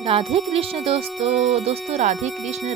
राधे कृष्ण दोस्तों राधे कृष्ण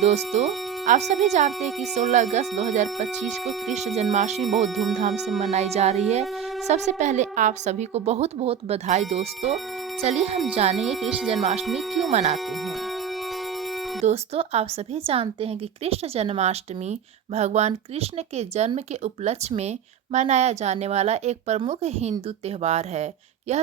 दोस्तों। आप सभी जानते हैं कि 16 अगस्त 2025 को कृष्ण जन्माष्टमी बहुत धूमधाम से मनाई जा रही है। सबसे पहले आप सभी को बहुत बहुत बधाई दोस्तों। चलिए हम जानेंगे कृष्ण जन्माष्टमी क्यों मनाते हैं। दोस्तों, आप सभी जानते हैं कि कृष्ण जन्माष्टमी भगवान कृष्ण के जन्म के उपलक्ष्य में मनाया जाने वाला एक प्रमुख हिंदू त्यौहार है। यह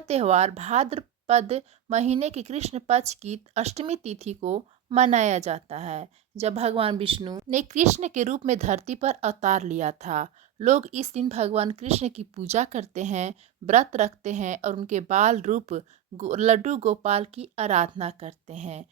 त्यौहार भाद्रपद महीने की कृष्ण पक्ष की अष्टमी तिथि को मनाया जाता है, जब भगवान विष्णु ने कृष्ण के रूप में धरती पर अवतार लिया था। लोग इस दिन भगवान कृष्ण की पूजा करते हैं, व्रत रखते हैं और उनके बाल रूप लड्डू गोपाल की आराधना करते हैं।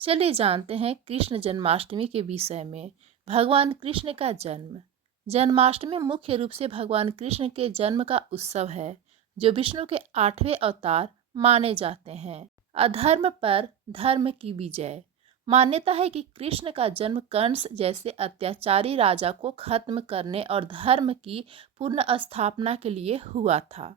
चलिए जानते हैं कृष्ण जन्माष्टमी के विषय में। भगवान कृष्ण का जन्म। जन्माष्टमी मुख्य रूप से भगवान कृष्ण के जन्म का उत्सव है, जो विष्णु के 8वें अवतार माने जाते हैं। अधर्म पर धर्म की विजय। मान्यता है कि कृष्ण का जन्म कंस जैसे अत्याचारी राजा को खत्म करने और धर्म की पुनः स्थापना के लिए हुआ था।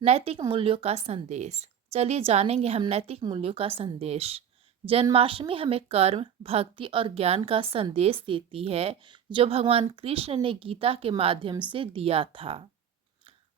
नैतिक मूल्यों का संदेश। चलिए जानेंगे हम नैतिक मूल्यों का संदेश। जन्माष्टमी हमें कर्म, भक्ति और ज्ञान का संदेश देती है, जो भगवान कृष्ण ने गीता के माध्यम से दिया था।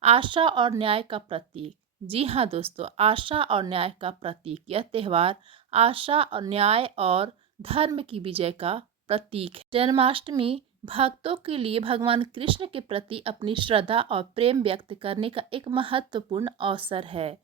आशा और न्याय का प्रतीक। जी हाँ दोस्तों, आशा और न्याय का प्रतीक। यह त्यौहार आशा और न्याय और धर्म की विजय का प्रतीक है। जन्माष्टमी भक्तों के लिए भगवान कृष्ण के प्रति अपनी श्रद्धा और प्रेम व्यक्त करने का एक महत्वपूर्ण अवसर है।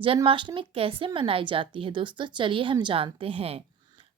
जन्माष्टमी कैसे मनाई जाती है दोस्तों, चलिए हम जानते हैं।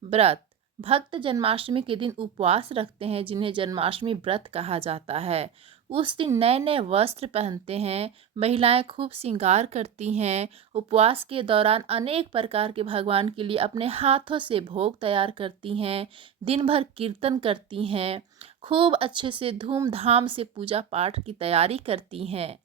व्रत। भक्त जन्माष्टमी के दिन उपवास रखते हैं, जिन्हें जन्माष्टमी व्रत कहा जाता है। उस दिन नए नए वस्त्र पहनते हैं, महिलाएं खूब श्रृंगार करती हैं। उपवास के दौरान अनेक प्रकार के भगवान के लिए अपने हाथों से भोग तैयार करती हैं, दिन भर कीर्तन करती हैं, खूब अच्छे से धूमधाम से पूजा पाठ की तैयारी करती हैं।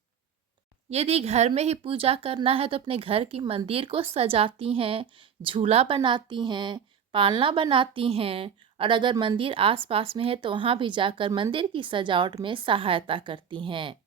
यदि घर में ही पूजा करना है तो अपने घर की मंदिर को सजाती हैं, झूला बनाती हैं, पालना बनाती हैं, और अगर मंदिर आसपास में है तो वहाँ भी जाकर मंदिर की सजावट में सहायता करती हैं।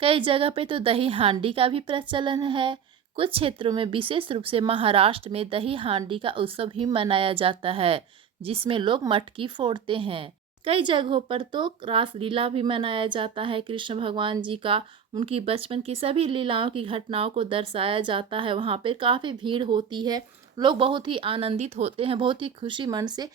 कई जगह पे तो दही हांडी का भी प्रचलन है। कुछ क्षेत्रों में, विशेष रूप से महाराष्ट्र में, दही हांडी का उत्सव भी मनाया जाता है, जिसमें लोग मटकी फोड़ते हैं। कई जगहों पर तो रासलीला भी मनाया जाता है। कृष्ण भगवान जी का, उनकी बचपन की सभी लीलाओं की घटनाओं को दर्शाया जाता है। वहाँ पे काफ़ी भीड़ होती है, लोग बहुत ही आनंदित होते हैं, बहुत ही खुशी मन से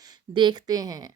देखते हैं।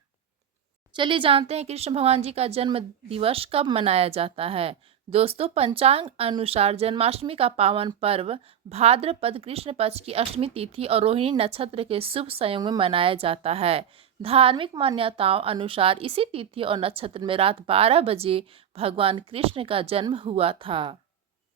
चलिए जानते हैं कृष्ण भगवान जी का जन्म दिवस कब मनाया जाता है। दोस्तों, पंचांग अनुसार जन्माष्टमी का पावन पर्व भाद्रपद कृष्ण पक्ष की अष्टमी तिथि और रोहिणी नक्षत्र के शुभ संयोग में मनाया जाता है। धार्मिक मान्यताओं अनुसार इसी तिथि और नक्षत्र में रात 12 बजे भगवान कृष्ण का जन्म हुआ था।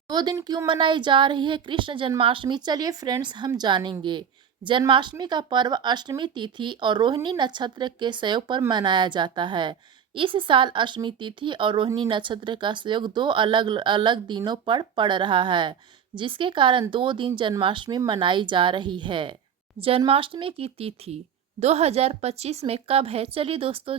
2 दिन क्यों मनाई जा रही है कृष्ण जन्माष्टमी, चलिए फ्रेंड्स हम जानेंगे। जन्माष्टमी का पर्व अष्टमी तिथि और रोहिणी नक्षत्र के संयोग पर मनाया जाता है। इस साल अष्टमी तिथि और रोहिणी नक्षत्र का संयोग 2 अलग अलग दिनों पर पड़ रहा है, जिसके कारण 2 दिन जन्माष्टमी मनाई जा रही है। जन्माष्टमी की तिथि 2025 में कब है, चलिए दोस्तों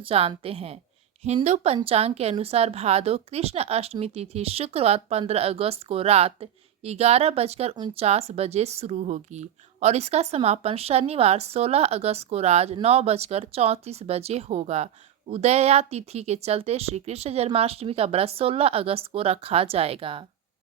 जानते हैं। हिंदू पंचांग के अनुसार भादो कृष्ण अष्टमी तिथि शुक्रवार 15 अगस्त को रात 11:49 शुरू होगी और इसका समापन शनिवार 16 अगस्त को रात 9:34 होगा। उदया तिथि के चलते श्री कृष्ण जन्माष्टमी का व्रत 16 अगस्त को रखा जाएगा।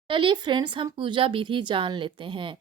चलिए फ्रेंड्स, हम पूजा विधि जान लेते हैं।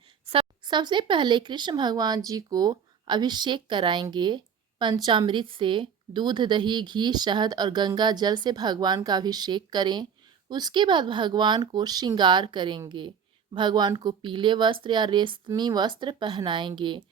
सबसे पहले कृष्ण भगवान जी को अभिषेक कराएंगे पंचामृत से। दूध, दही, घी, शहद और गंगा जल से भगवान का अभिषेक करें। उसके बाद भगवान को श्रृंगार करेंगे। भगवान को पीले वस्त्र या रेशमी वस्त्र पहनाएंगे।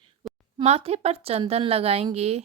माथे पर चंदन लगाएंगे।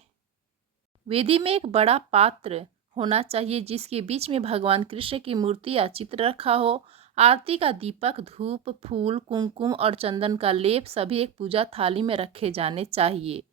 वेदी में एक बड़ा पात्र होना चाहिए, जिसके बीच में भगवान कृष्ण की मूर्ति या चित्र रखा हो। आरती का दीपक, धूप, फूल, कुमकुम और चंदन का लेप सभी एक पूजा थाली में रखे जाने चाहिए।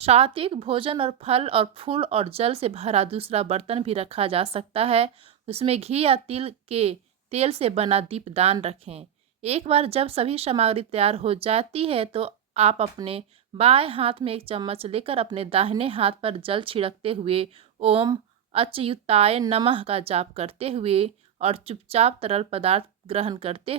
सात्विक भोजन और फल और फूल और जल से भरा दूसरा बर्तन भी रखा जा सकता है। उसमें घी या तिल के तेल से बना दीपदान रखें। एक बार जब सभी सामग्री तैयार हो जाती है तो आप अपने बाएं हाथ में एक चम्मच लेकर अपने दाहिने हाथ पर जल छिड़कते हुए ओम अच्युताय नमः का जाप करते हुए और चुपचाप तरल पदार्थ ग्रहण करते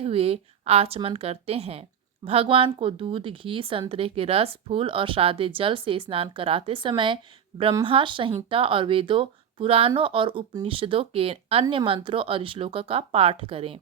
हुए आचमन करते हैं। भगवान को दूध, घी, संतरे के रस, फूल और सादे जल से स्नान कराते समय ब्रह्मा संहिता और वेदों, पुराणों और उपनिषदों के अन्य मंत्रों और श्लोकों का पाठ करें।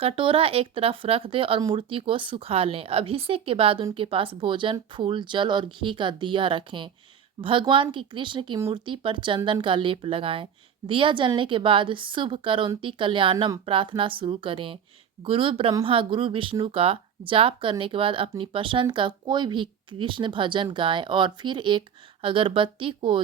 कटोरा एक तरफ रख दें और मूर्ति को सुखा लें। अभिषेक के बाद उनके पास भोजन, फूल, जल और घी का दिया रखें। भगवान की कृष्ण की मूर्ति पर चंदन का लेप लगाएं। दिया जलने के बाद शुभ करोति कल्याणम प्रार्थना शुरू करें। गुरु ब्रह्मा गुरु विष्णु का जाप करने के बाद अपनी पसंद का कोई भी कृष्ण भजन गाएं और फिर एक अगरबत्ती को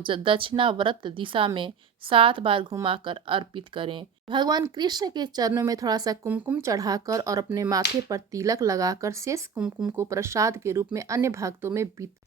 दक्षिणावर्त दिशा में 7 बार घुमाकर अर्पित करें। भगवान कृष्ण के चरणों में थोड़ा सा कुमकुम चढ़ाकर और अपने माथे पर तिलक लगाकर शेष कुमकुम को प्रसाद के रूप में अन्य भक्तों में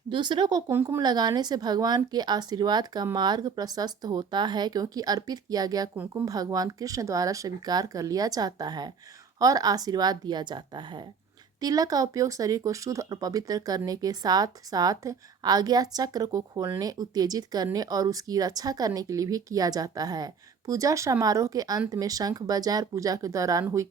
दूसरों को कुमकुम लगाने से भगवान के आशीर्वाद का मार्ग प्रशस्त होता है, क्योंकि अर्पित किया गया कुमकुम भगवान कृष्ण द्वारा स्वीकार कर लिया जाता है और आशीर्वाद दिया जाता है। तिलक का उपयोग शरीर को शुद्ध और पवित्र करने के साथ साथ आज्ञा चक्र को खोलने, उत्तेजित करने और उसकी रक्षा करने के लिए भी किया जाता है। पूजा समारोह के अंत में शंख बजाएं और पूजा के दौरान हुई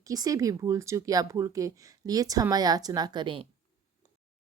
किसी भी भूल चूक या भूल के लिए क्षमा याचना करें।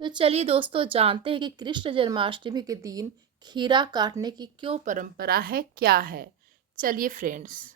तो चलिए दोस्तों, जानते हैं कि कृष्ण जन्माष्टमी के दिन खीरा काटने की क्यों परंपरा है, क्या है। चलिए फ्रेंड्स,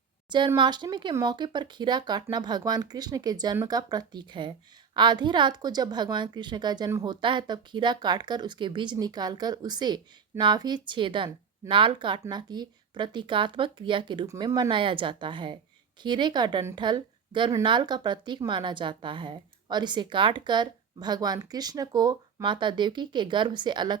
जन्माष्टमी के मौके पर खीरा काटना भगवान कृष्ण के जन्म का प्रतीक है। आधी रात को जब भगवान कृष्ण का जन्म होता है तब खीरा काटकर उसके बीज निकालकर उसे नाभि छेदन, नाल काटना की प्रतीकात्मक क्रिया के रूप में मनाया जाता है। खीरे का डंठल गर्भनाल का प्रतीक माना जाता है और इसे काटकर भगवान कृष्ण को माता देवकी के गर्भ से अलग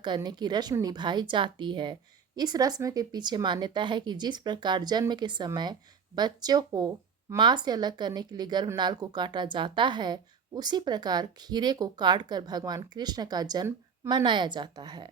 करने की रस्म निभाई जाती है। इस रस्म के पीछे मान्यता है कि जिस प्रकार जन्म के समय बच्चों को माँ से अलग करने के लिए गर्भनाल को काटा जाता है, उसी प्रकार खीरे को काटकर भगवान कृष्ण का जन्म मनाया जाता है।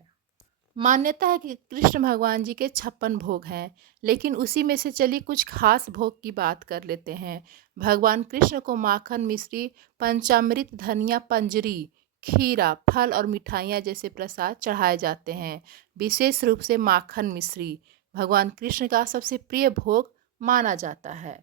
मान्यता है कि कृष्ण भगवान जी के 56 भोग हैं, लेकिन उसी में से चलिए कुछ खास भोग की बात कर लेते हैं। भगवान कृष्ण को माखन, मिश्री, पंचामृत, धनिया, पंजरी, खीरा, फल और मिठाइयाँ जैसे प्रसाद चढ़ाए जाते हैं। विशेष रूप से माखन मिश्री भगवान कृष्ण का सबसे प्रिय भोग माना जाता है।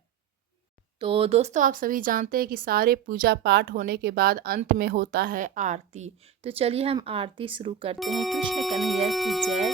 तो दोस्तों, आप सभी जानते हैं कि सारे पूजा पाठ होने के बाद अंत में होता है आरती। तो चलिए हम आरती शुरू करते हैं। कृष्ण कन्हैया की जय।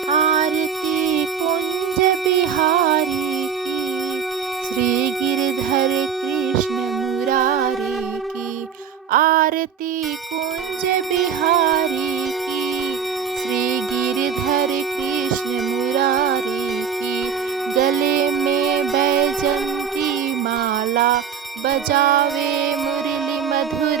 आरती कुंज बिहारी की, श्री गिरधर कृष्ण मुरारी की। आरती कुंज बिहारी की, श्री गिरधर कृष्ण मुरारी की। गले में बैजंती माला, बजावे मुरली मधुर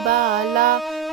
बाला।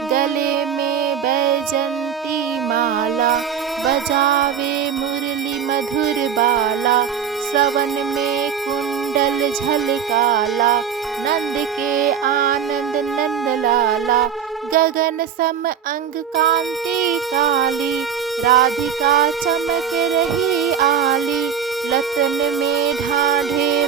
गले में बैजंती माला, बजावे मुरली मधुर बाला। श्रवण में कुंडल झलकाला, नंद के आनंद नंद लाला। गगन सम अंग कांति काली, राधिका चमक रही आली। लतन में ढाढ़े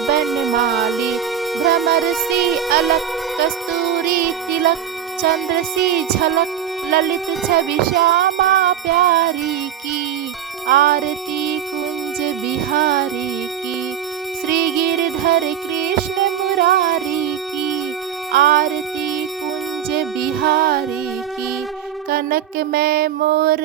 बनमाली, भ्रमर सी अलक, कस्तूरी तिलक, चंद्र सी झलक। ललित छवि श्यामा प्यारी की, आरती कुंज बिहारी की। श्री गिरधर कृष्ण मुरारी की, आरती कुंज बिहारी की। कनक में मोर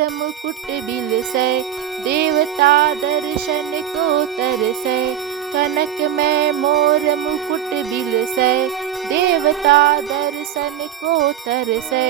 मुकुट बिलसै, देवता दर्शन को तरसै। कनक में मोर मुकुट बिलसै, देवता दर्शन को तरसै।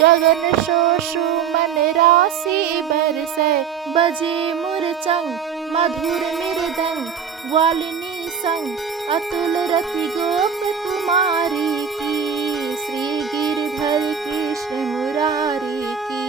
गगन शोषु मन राशि बरसै, बजे मुरचंग मधुर मृदंग। ग्वालिनी संग अतुल रति गोप कुमारी की, श्री गिरधर कृष्ण मुरारी की।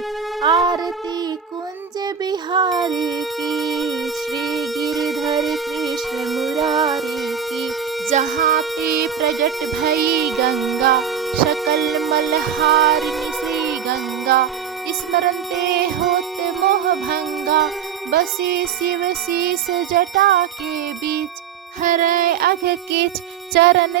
आरती कुंज बिहारी की, श्री गिरधर कृष्ण मुरारी की। जहाँ ते प्रगट भई गंगा, सकल मलहारिणी श्री गंगा। स्मरन्ते होत मोह भंगा, बसी शिव शीस जटा के बीच। हरै अघ किच चरण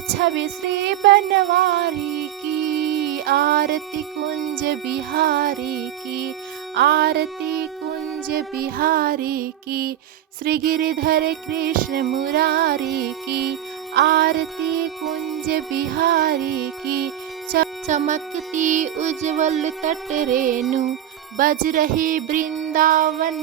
छवि श्री बनवारी की, आरती कुंज बिहारी की। आरती कुंज बिहारी की, श्री गिरधर कृष्ण मुरारी की। आरती कुंज बिहारी की, चमकती उज्जवल तट रेणु, बज रही वृंदावन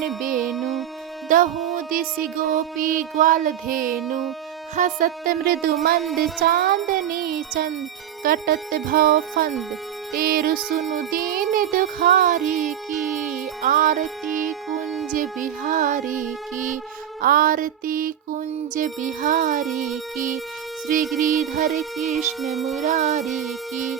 बेनु। दहु दिस गोपी ग्वाल धेनु, हसत मृदु मंद चांदनी चंद। कटत भव फंद तेरु सुनु दीन दुखारी की, आरती कुंज बिहारी की, आरती कुंज बिहारी की। श्री गिरिधर कृष्ण मुरारी की,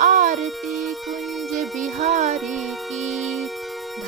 आरती कुंज बिहारी की।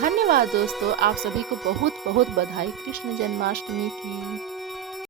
धन्यवाद दोस्तों, आप सभी को बहुत बहुत बधाई कृष्ण जन्माष्टमी की।